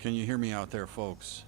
Can you hear me out there, folks?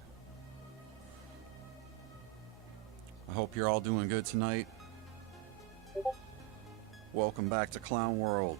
I hope you're all doing good tonight. Welcome back to Clown World.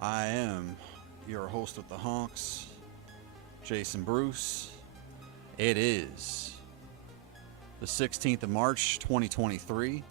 I am your host with the honks, Jason Bruce. It is the 16th of March, 2023.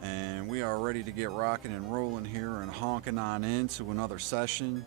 And we are ready to get rocking and rolling here and honking on into another session.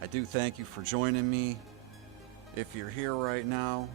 I do thank you for joining me. If you're here right now,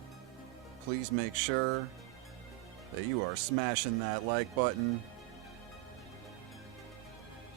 please make sure that you are smashing that like button.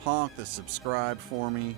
Honk the subscribe for me.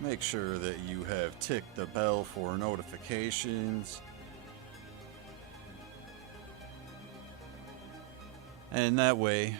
Make sure that you have ticked the bell for notifications. And that way,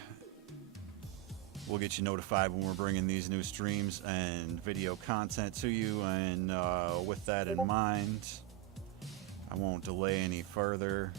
we'll get you notified when we're bringing these new streams and video content to you. And with that in mind, I won't delay any further.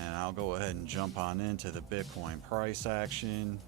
And I'll go ahead and jump on into the Bitcoin price action.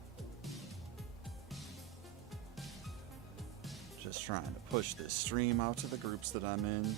Just trying to push this stream out to the groups that I'm in.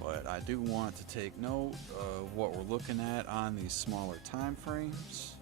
But I do want to take note of what we're looking at on these smaller time frames.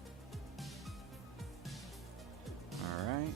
Alright.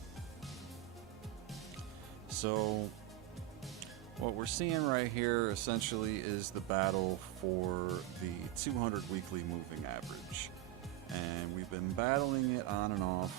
So what we're seeing right here essentially is the battle for the 200 weekly moving average. And we've been battling it on and off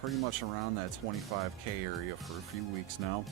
pretty much around that 25K area for a few weeks now.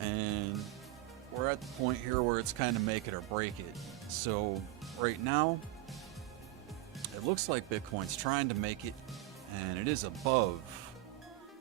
And we're at the point here where it's kind of make it or break it. So right now, it looks like Bitcoin's trying to make it, and it is above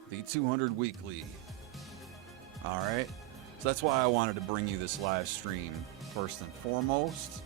the 200 weekly. All right, so that's why I wanted to bring you this live stream first and foremost.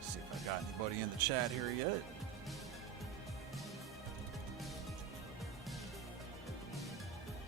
See if I got anybody in the chat here yet.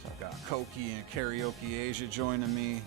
So I've got Koki and Karaoke Asia joining me.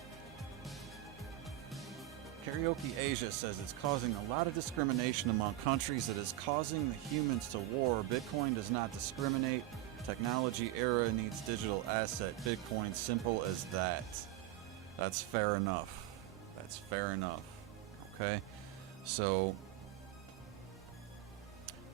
Karaoke Asia says it's causing a lot of discrimination among countries. It is causing the humans to war. Bitcoin does not discriminate. Technology era needs digital asset. Bitcoin, simple as that. That's fair enough. That's fair enough. Okay. So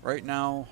right now,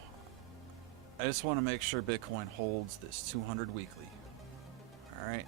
I just want to make sure Bitcoin holds this 200 weekly. All right.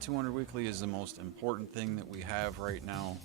200 weekly is the most important thing that we have right now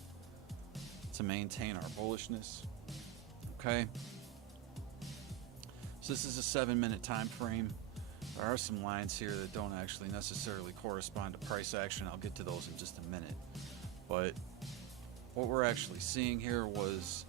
to maintain our bullishness. Okay, so this is a 7-minute time frame. There are some lines here that don't actually necessarily correspond to price action. I'll get to those in just a minute. But what we're actually seeing here was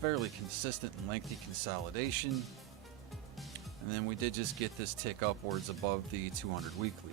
fairly consistent and lengthy consolidation, and then we did just get this tick upwards above the 200 weekly.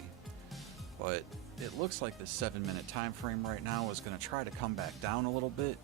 But it looks like the 7-minute time frame right now is going to try to come back down a little bit,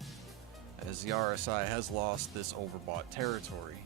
as the RSI has lost this overbought territory.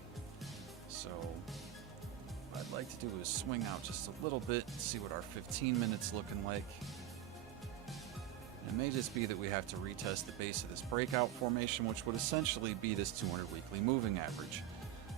So what I'd like to do is swing out just a little bit and see what our 15 minutes looking like. It may just be that we have to retest the base of this breakout formation, which would essentially be this 200 weekly moving average.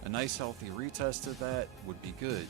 A nice healthy retest of that would be good.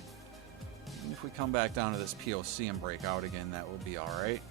And if we come back down to this POC and break out again, that would be alright.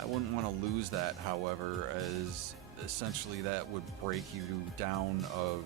I wouldn't want to lose that, however, as essentially that would break you down of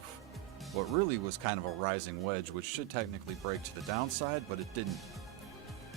what really was kind of a rising wedge, which should technically break to the downside, but it didn't.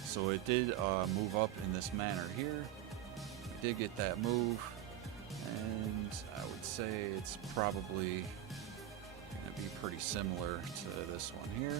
So it did move up in this manner here. We did get that move, and I would say it's probably going to be pretty similar to this one here.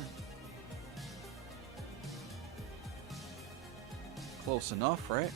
Close enough, right?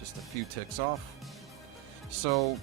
Just a few ticks off. So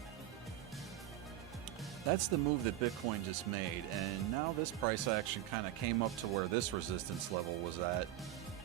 that's the move that Bitcoin just made, and now this price action kind of came up to where this resistance level was at,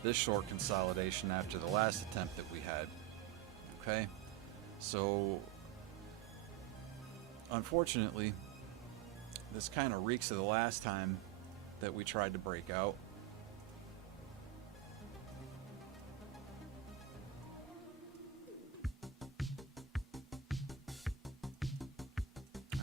this short consolidation after the last attempt that we had. Okay, so unfortunately this kind of reeks of the last time that we tried to break out.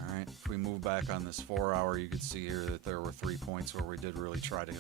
All right. If we move back on this 4 hour, you could see here that there were 3 points where we did really try to,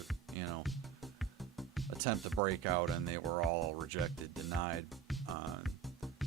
attempt to break out, and they were all rejected, denied.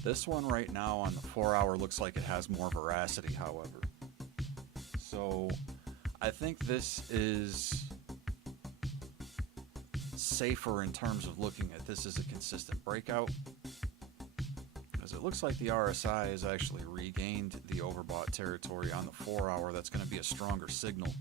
This one right now on the 4 hour looks like it has more veracity, however. So I think this is safer in terms of looking at this as a consistent breakout, because it looks like the RSI has actually regained the overbought territory on the 4 hour. That's going to be a stronger signal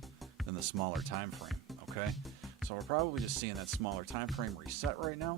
than the smaller time frame. Okay, so we're probably just seeing that smaller time frame reset right now.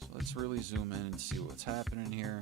So let's really zoom in and see what's happening here.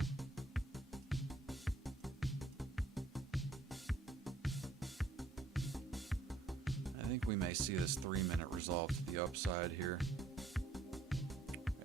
I think we may see this 3-minute resolve to the upside here.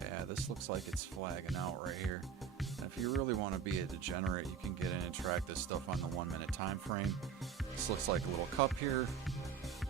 Yeah, this looks like it's flagging out right here. And if you really want to be a degenerate, you can get in and track this stuff on the 1-minute time frame. This looks like a little cup here,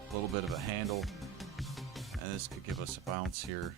a little bit of a handle, and this could give us a bounce here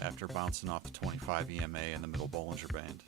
after bouncing off the 25 EMA in the middle Bollinger Band.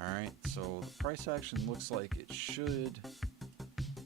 Alright, so the price action looks like it should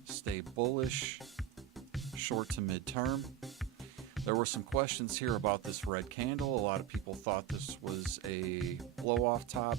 stay bullish short to mid-term. There were some questions here about this red candle. A lot of people thought this was a blow-off top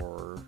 or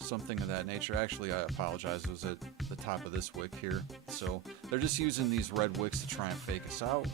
something of that nature. Actually, I apologize, it was at the top of this wick here. So they're just using these red wicks to try and fake us out.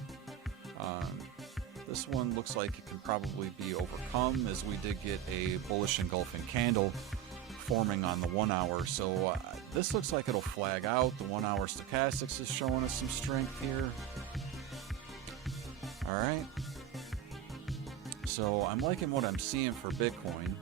This one looks like it can probably be overcome, as we did get a bullish engulfing candle forming on the 1 hour. So this looks like it'll flag out. The 1 hour stochastics is showing us some strength here. All right. So I'm liking what I'm seeing for Bitcoin,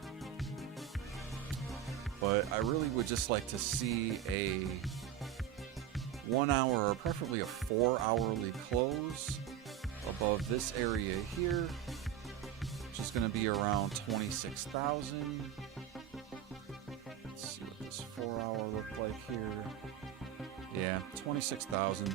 but I really would just like to see a 1 hour or preferably a 4 hourly close above this area here, which is going to be around 26,000. Let's see what this 4 hour look like here. Yeah, 26,000.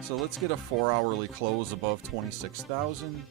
So let's get a 4 hourly close above 26,000,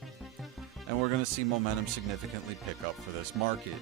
and we're going to see momentum significantly pick up for this market.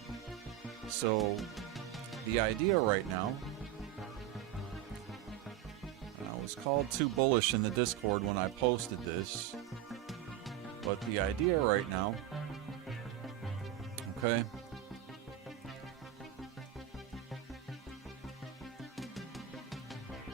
So the idea right now, and I was called too bullish in the Discord when I posted this, but the idea right now, okay,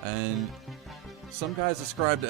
and some guys ascribe to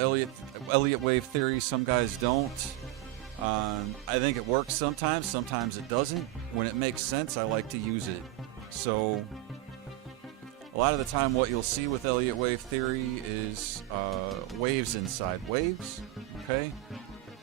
Elliott wave theory, some guys don't. I think it works sometimes it doesn't. When it makes sense, I like to use it. So a lot of the time what you'll see with Elliott wave theory is waves inside waves, okay?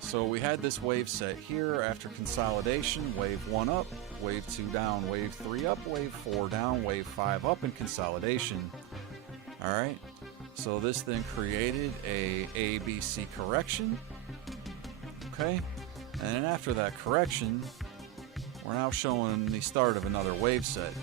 So we had this wave set here after consolidation, wave 1 up, wave 2 down, wave 3 up, wave 4 down, wave 5 up, and consolidation. All right, so this then created a ABC correction, okay? And then after that correction, we're now showing the start of another wave set.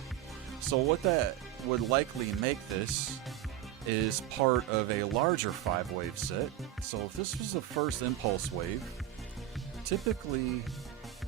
So what that would likely make this is part of a larger 5-wave set. So if this was the first impulse wave, typically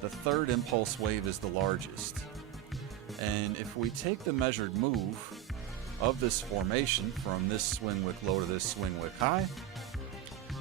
the third impulse wave is the largest. And if we take the measured move of this formation from this swing wick low to this swing wick high,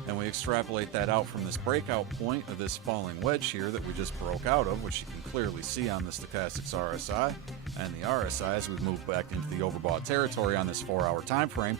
and we extrapolate that out from this breakout point of this falling wedge here that we just broke out of, which you can clearly see on the stochastics RSI and the RSI as we've moved back into the overbought territory on this 4 hour time frame,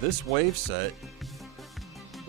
this wave set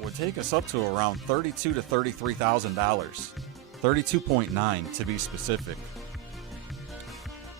would take us up to around $32,000 to $33,000, 32.9 to be specific.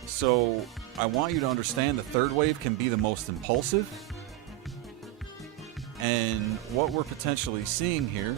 So I want you to understand the third wave can be the most impulsive, and what we're potentially seeing here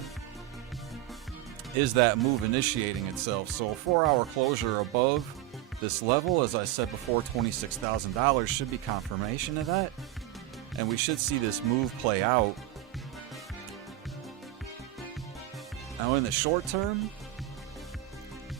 is that move initiating itself. So a 4 hour closure above this level, as I said before, $26,000 should be confirmation of that, and we should see this move play out. Now in the short term,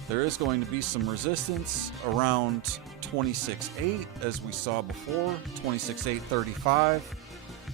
there is going to be some resistance around 26.8, as we saw before, 26.835.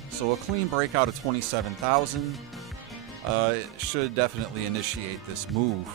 So a clean breakout of 27,000 it should definitely initiate this move.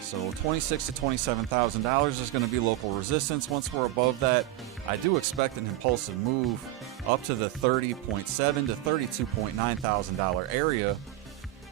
So $26,000 to $27,000 is going to be local resistance. Once we're above that, I do expect an impulsive move up to the $30.7 to $32.9 thousand area.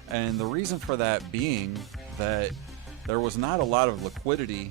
And the reason for that being that there was not a lot of liquidity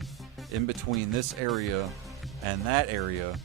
in between this area and that area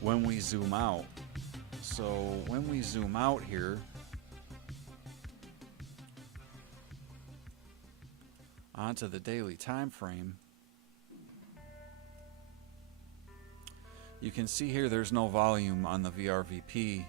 when we zoom out. So when we zoom out here, onto the daily time frame, you can see here there's no volume on the VRVP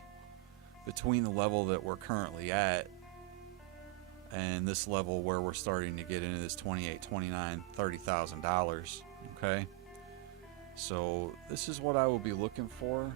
between the level that we're currently at and this level where we're starting to get into this $28,000, $29,000, $30,000. Okay, so this is what I will be looking for,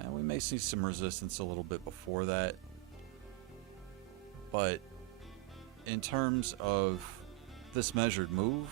and we may see some resistance a little bit before that, but in terms of this measured move,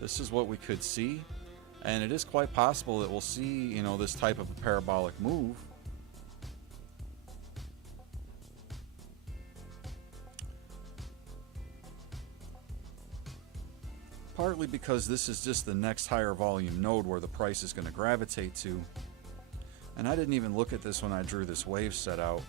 this is what we could see, and it is quite possible that we'll see, you know, this type of a parabolic move. Partly because this is just the next higher volume node where the price is going to gravitate to. And I didn't even look at this when I drew this wave set out.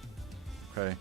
Okay,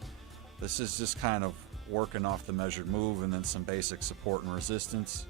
this is just kind of working off the measured move and then some basic support and resistance.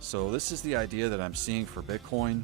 So this is the idea that I'm seeing for Bitcoin.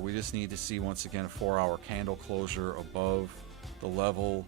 We just need to see once again a 4-hour candle closure above the level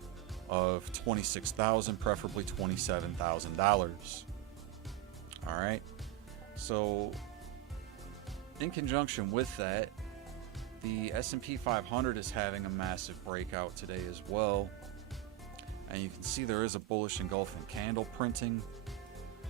of $26,000, preferably $27,000. All right. So in conjunction with that, the S&P 500 is having a massive breakout today as well. And you can see there is a bullish engulfing candle printing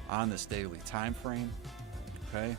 on this daily time frame. Okay,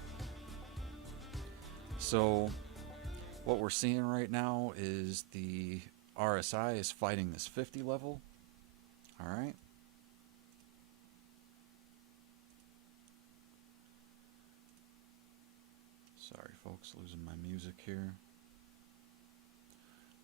so what we're seeing right now is the RSI is fighting this 50 level. All right, sorry folks, losing my music here.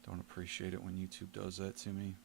Don't appreciate it when YouTube does that to me.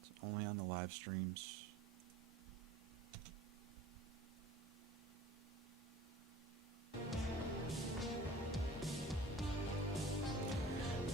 It's only on the live streams.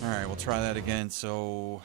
Alright, we'll try that again. So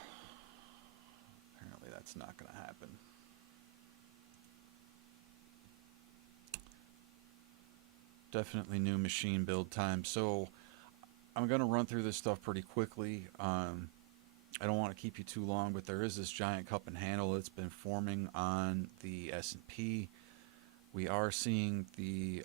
apparently that's not going to happen. Definitely new machine build time. So I'm going to run through this stuff pretty quickly. I don't want to keep you too long, but there is this giant cup and handle that's been forming on the S&P. We are seeing the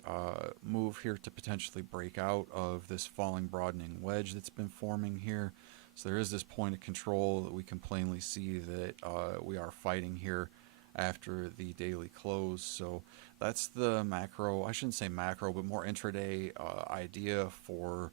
move here to potentially break out of this falling broadening wedge that's been forming here. So there is this point of control that we can plainly see that we are fighting here after the daily close. So that's the macro, I shouldn't say macro, but more intraday idea for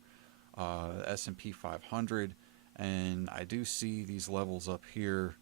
S&P 500. And I do see these levels up here,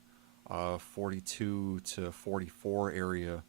42 to 44 area,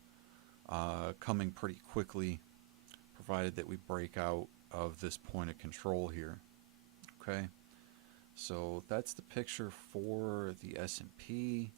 coming pretty quickly, provided that we break out of this point of control here. Okay, so that's the picture for the S&P.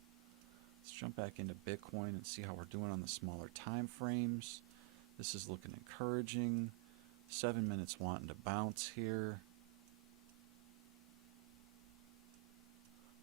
Let's jump back into Bitcoin and see how we're doing on the smaller time frames. This is looking encouraging. 7 minutes wanting to bounce here.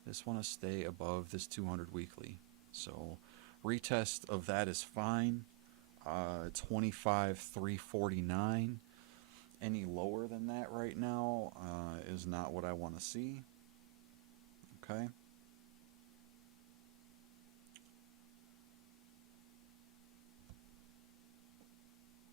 Just want to stay above this 200 weekly. So retest of that is fine. 25,349. Any lower than that right now is not what I want to see. Okay.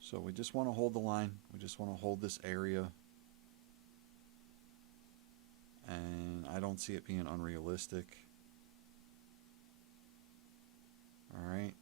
So we just want to hold the line. We just want to hold this area. And I don't see it being unrealistic. All right.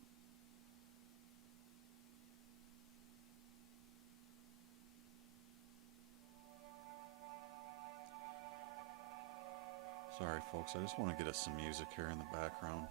Sorry, folks. I just want to get us some music here in the background.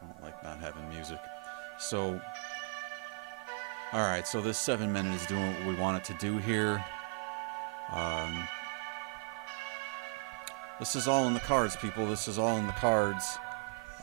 I don't like not having music. So, all right. So this 7 minute is doing what we want it to do here. This is all in the cards, people. This is all in the cards.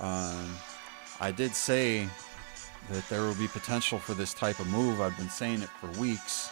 I did say that there will be potential for this type of move. I've been saying it for weeks.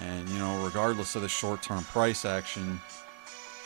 And, you know, regardless of the short-term price action,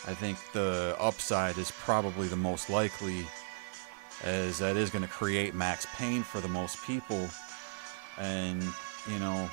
I think the upside is probably the most likely, as that is going to create max pain for the most people. And, you know,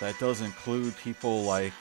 that does include people like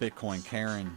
Bitcoin Karen.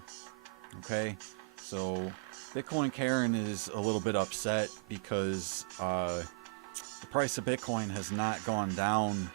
Okay, so Bitcoin Karen is a little bit upset because the price of Bitcoin has not gone down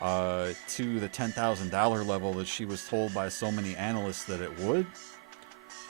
to the $10,000 level that she was told by so many analysts that it would.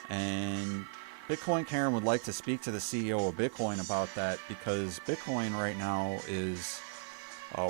And Bitcoin Karen would like to speak to the CEO of Bitcoin about that, because Bitcoin right now is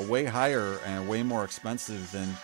way higher and way more expensive than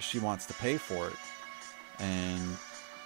she wants to pay for it. And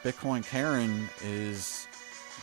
Bitcoin Karen is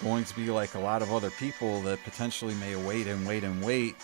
going to be like a lot of other people that potentially may wait and wait and wait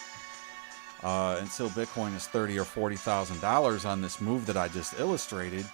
until Bitcoin is $30,000 or $40,000 on this move that I just illustrated.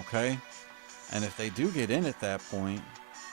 Okay, and if they do get in at that point,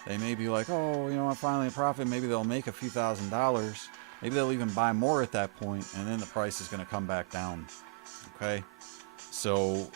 they may be like, oh, you know, I'm finally in profit. Maybe they'll make a few $1,000s. Maybe they'll even buy more at that point, and then the price is going to come back down. Okay, so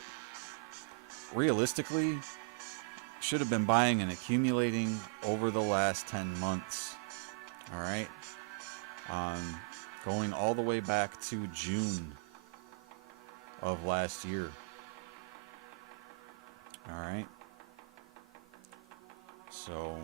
realistically, should have been buying and accumulating over the last 10 months. All right, going all the way back to June of last year. All right, so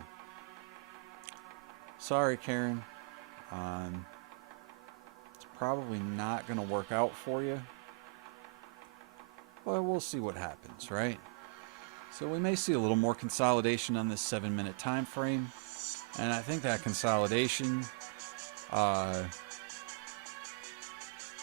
sorry, Karen. It's probably not going to work out for you, but we'll see what happens, right? So we may see a little more consolidation on this 7-minute time frame, and I think that consolidation,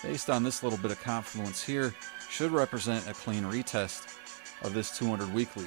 based on this little bit of confluence here, should represent a clean retest of this 200 weekly.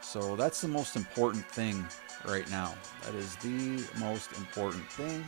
So that's the most important thing right now. That is the most important thing.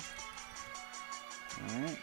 All right.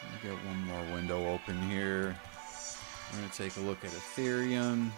Let me get one more window open here. I'm going to take a look at Ethereum.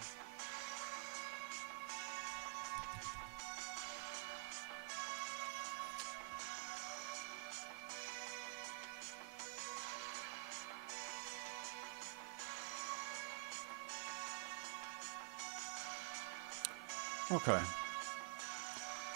Okay.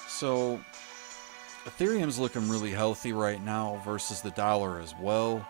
So Ethereum's looking really healthy right now versus the dollar as well.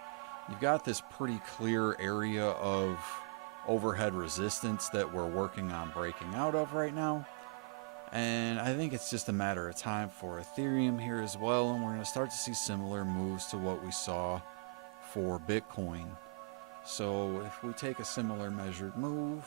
You've got this pretty clear area of overhead resistance that we're working on breaking out of right now, and I think it's just a matter of time for Ethereum here as well, and we're going to start to see similar moves to what we saw for Bitcoin. So if we take a similar measured move,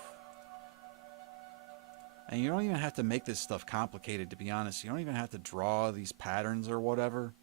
and you don't even have to make this stuff complicated, to be honest. You don't even have to draw these patterns or whatever,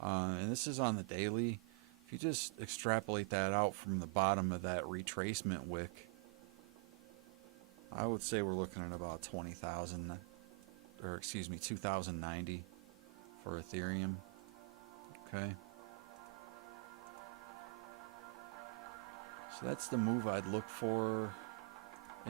and this is on the daily. If you just extrapolate that out from the bottom of that retracement wick, I would say we're looking at about 20,000, or excuse me, 2,090 for Ethereum. Okay. So that's the move I'd look for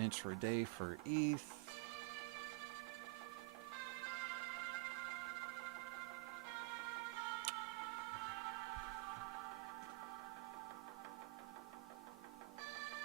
intraday for ETH.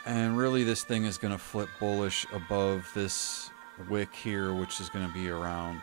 And really this thing is going to flip bullish above this wick here, which is going to be around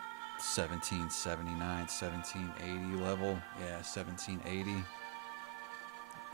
1779, 1780 level. Yeah, 1780.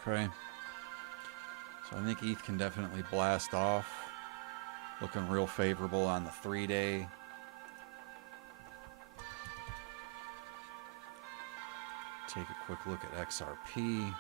Okay. So I think ETH can definitely blast off. Looking real favorable on the 3-day. Take a quick look at XRP.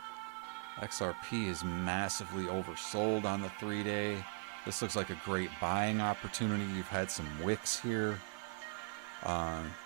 XRP is massively oversold on the 3-day. This looks like a great buying opportunity. You've had some wicks here.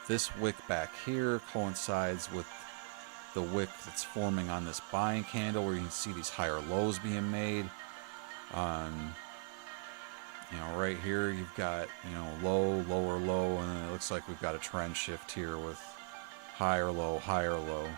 This wick back here coincides with the wick that's forming on this buying candle, where you can see these higher lows being made. You know, right here you've got, you know, low, lower low, and then it looks like we've got a trend shift here with higher low, higher low.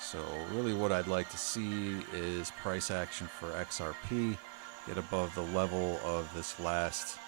So really what I'd like to see is price action for XRP get above the level of this last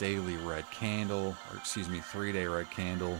daily red candle, or excuse me, 3-day red candle.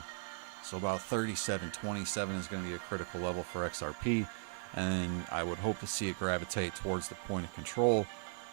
So about 37.27 is going to be a critical level for XRP, and I would hope to see it gravitate towards the point of control,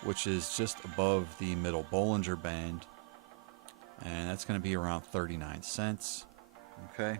which is just above the middle Bollinger Band, and that's going to be around 39 cents. Okay,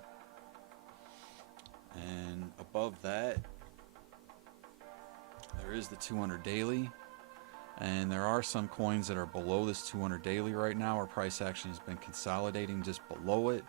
and above that there is the 200 daily, and there are some coins that are below this 200 daily right now. Our price action has been consolidating just below it,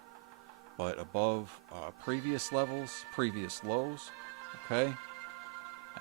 but above previous levels, previous lows. Okay,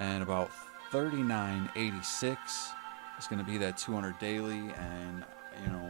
and about 39.86 is going to be that 200 daily, and you know,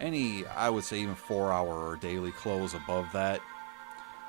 any, I would say even 4-hour or daily close above that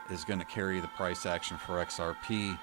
is going to carry the price action for XRP,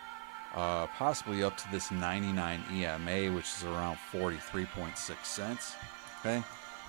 possibly up to this 99 EMA, which is around 43.6 cents. Okay,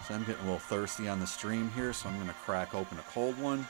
so I'm getting a little thirsty on the stream here, so I'm going to crack open a cold one.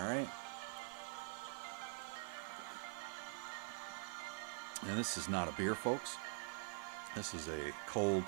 All right. And this is not a beer, folks. This is a cold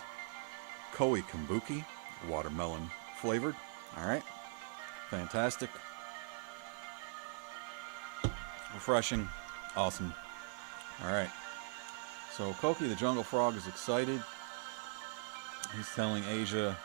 Koi Kombuki, watermelon flavored. All right, fantastic, refreshing, awesome. All right, so Koki the Jungle Frog is excited. He's telling Asia,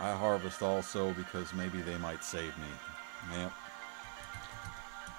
I harvest also because maybe they might save me. Yep,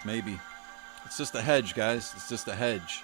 maybe. It's just a hedge, guys. It's just a hedge.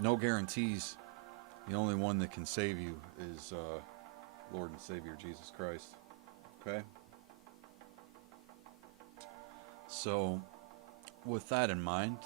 No guarantees. The only one that can save you is Lord and Savior Jesus Christ. Okay? So, with that in mind,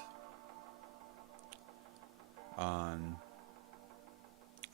I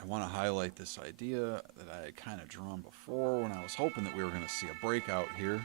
want to highlight this idea that I had kind of drawn before when I was hoping that we were going to see a breakout here.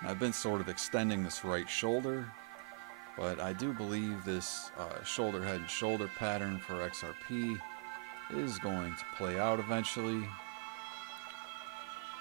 And I've been sort of extending this right shoulder, but I do believe this shoulder head and shoulder pattern for XRP is going to play out eventually,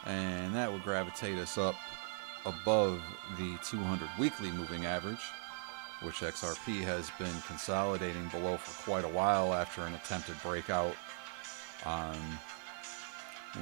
and that would gravitate us up above the 200 weekly moving average, which XRP has been consolidating below for quite a while after an attempted breakout.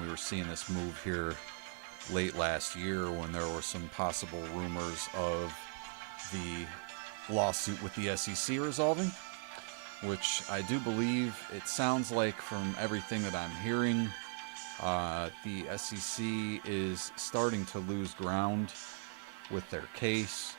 We were seeing this move here late last year when there were some possible rumors of the lawsuit with the SEC resolving, which I do believe, it sounds like from everything that I'm hearing, the SEC is starting to lose ground with their case,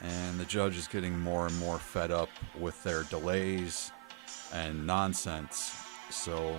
and the judge is getting more and more fed up with their delays and nonsense. So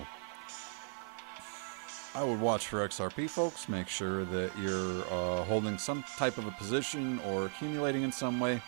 I would watch for XRP, folks. Make sure that you're holding some type of a position or accumulating in some way.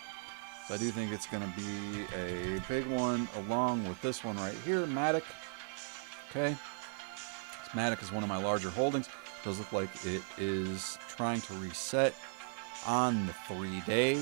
I do think it's going to be a big one, along with this one right here, Matic. Okay, this Matic is one of my larger holdings. It does look like it is trying to reset on the 3-day,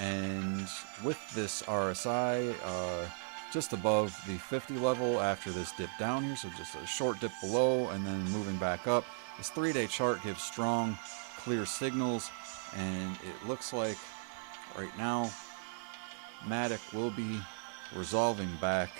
and with this RSI just above the 50 level after this dip down here, so just a short dip below and then moving back up. This 3-day chart gives strong, clear signals, and it looks like right now Matic will be resolving back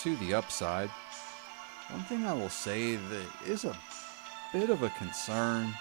to the upside. One thing I will say that is a bit of a concern,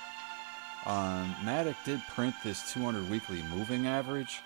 Matic did print this 200 weekly moving average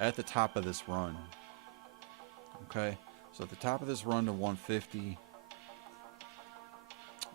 at the top of this run. Okay, so at the top of this run to 150,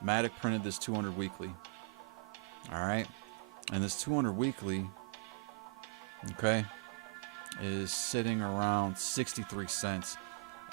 Matic printed this 200 weekly. All right, and this 200 weekly, okay, is sitting around 63 cents,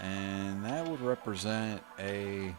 and that would represent a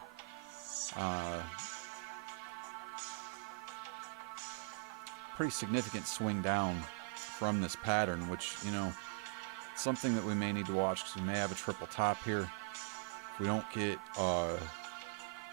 pretty significant swing down from this pattern, which, you know, something that we may need to watch, because we may have a triple top here. If we don't get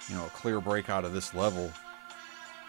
you know, a clear break out of this level,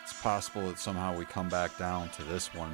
it's possible that somehow we come back down to this one.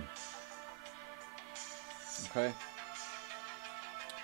Okay,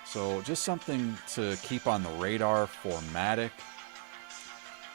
so just something to keep on the radar for Matic.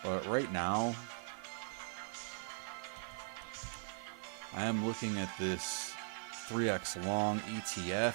But right now, I am looking at this 3x long ETF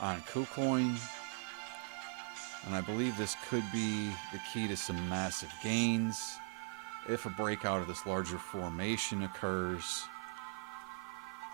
on KuCoin, And I believe this could be the key to some massive gains if a breakout of this larger formation occurs.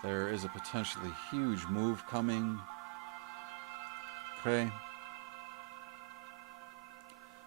There is a potentially huge move coming. Okay.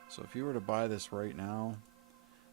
So if you were to buy this right now,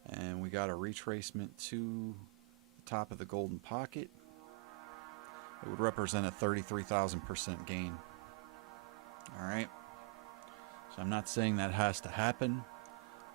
and we got a retracement to the top of the golden pocket, it would represent a 33,000% gain. Alright. So I'm not saying that has to happen,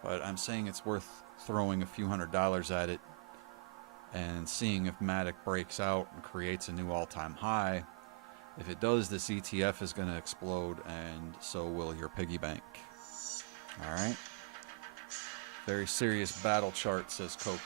but I'm saying it's worth throwing a few $100s at it and seeing if Matic breaks out and creates a new all-time high. If it does, this ETF is going to explode, and so will your piggy bank. Alright. Very serious battle chart, says Koki.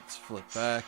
Let's flip back.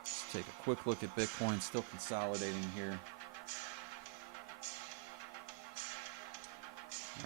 Let's take a quick look at Bitcoin. Still consolidating here.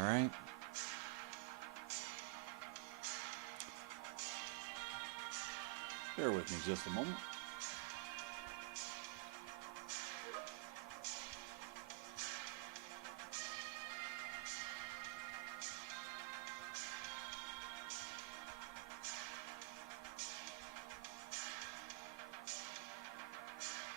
Alright. Bear with me just a moment.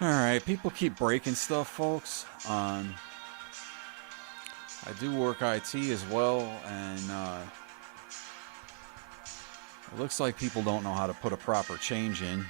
Alright, people keep breaking stuff, folks. I do work IT as well, and it looks like people don't know how to put a proper change in.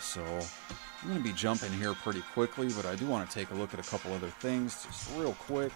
So I'm going to be jumping here pretty quickly, but I do want to take a look at a couple other things just real quick.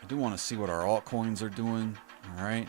I do want to see what our altcoins are doing. Alright,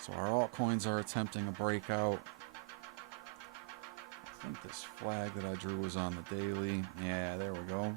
so our altcoins are attempting a breakout. I think this flag that I drew was on the daily. Yeah, there we go.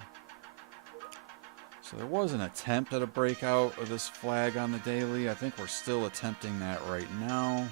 So there was an attempt at a breakout of this flag on the daily. I think we're still attempting that right now.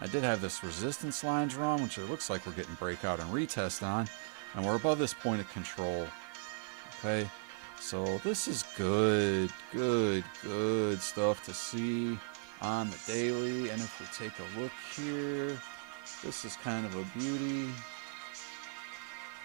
I did have this resistance line drawn, which it looks like we're getting breakout and retest on. And we're above this point of control. Okay, so this is good stuff to see on the daily. And if we take a look here, this is kind of a beauty.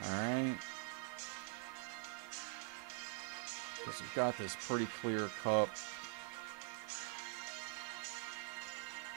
Alright. Because we've got this pretty clear cup.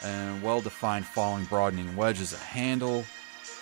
And well-defined falling broadening wedge as a handle,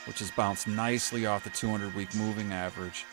which has bounced nicely off the 200-week moving average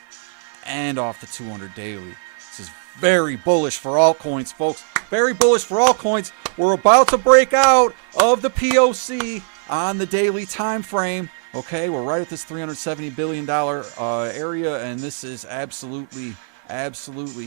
and off the 200 daily. This is very bullish for altcoins, folks. Very bullish for altcoins. We're about to break out of the POC on the daily time frame. Okay, we're right at this $370 billion area, and this is absolutely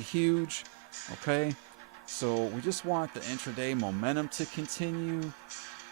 huge. Okay, so we just want the intraday momentum to continue,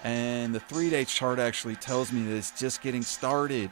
and the 3-day chart actually tells me that it's just getting started.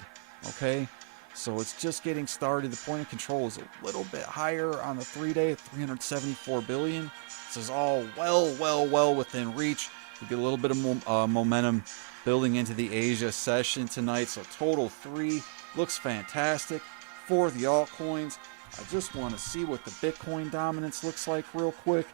Okay, so it's just getting started. The point of control is a little bit higher on the 3-day at 374 billion. This is all well within reach. We get a little bit of momentum building into the Asia session tonight. So total 3 looks fantastic for the altcoins. I just want to see what the Bitcoin dominance looks like real quick.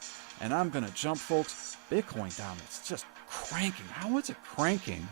And I'm going to jump, folks. Bitcoin dominance just cranking. How is it cranking?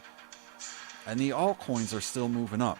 And the altcoins are still moving up.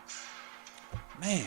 Man.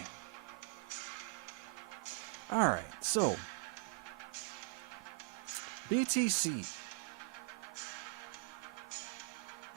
All right. So BTC.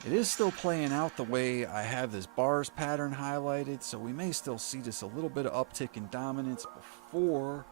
It is still playing out the way I have this bars pattern highlighted, so we may still see just a little bit of uptick in dominance before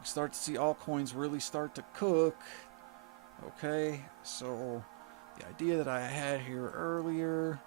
we start to see altcoins really start to cook. Okay, so the idea that I had here earlier,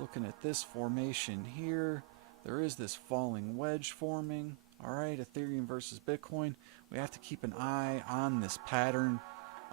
looking at this formation here, there is this falling wedge forming. All right, Ethereum versus Bitcoin. We have to keep an eye on this pattern.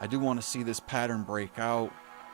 I do want to see this pattern break out,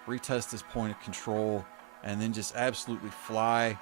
retest this point of control, and then just absolutely fly.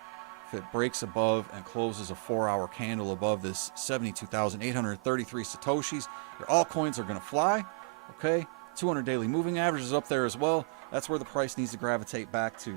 If it breaks above and closes a 4-hour candle above this 72,833 Satoshis, your altcoins are going to fly. Okay, 200 daily moving average is up there as well. That's where the price needs to gravitate back to.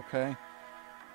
Okay,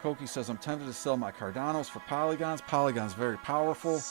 Koki says, I'm tempted to sell my Cardano's for Polygons. Polygon's very powerful.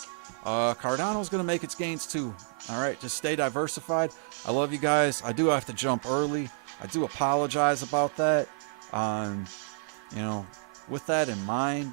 Cardano's going to make its gains too. All right, just stay diversified. I love you guys. I do have to jump early. I do apologize about that. You know, with that in mind,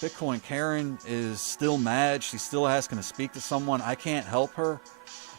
Bitcoin Karen is still mad. She's still asking to speak to someone. I can't help her.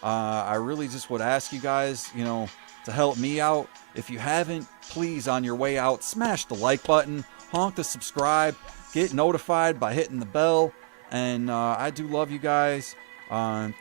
I really just would ask you guys, you know, to help me out. If you haven't, please, on your way out, smash the like button, honk the subscribe, get notified by hitting the bell. And I do love you guys.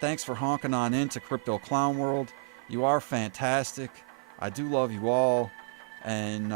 Thanks for honking on into Crypto Clown World. You are fantastic. I do love you all. And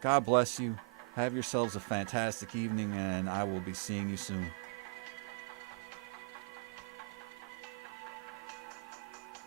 God bless you. Have yourselves a fantastic evening, and I will be seeing you soon.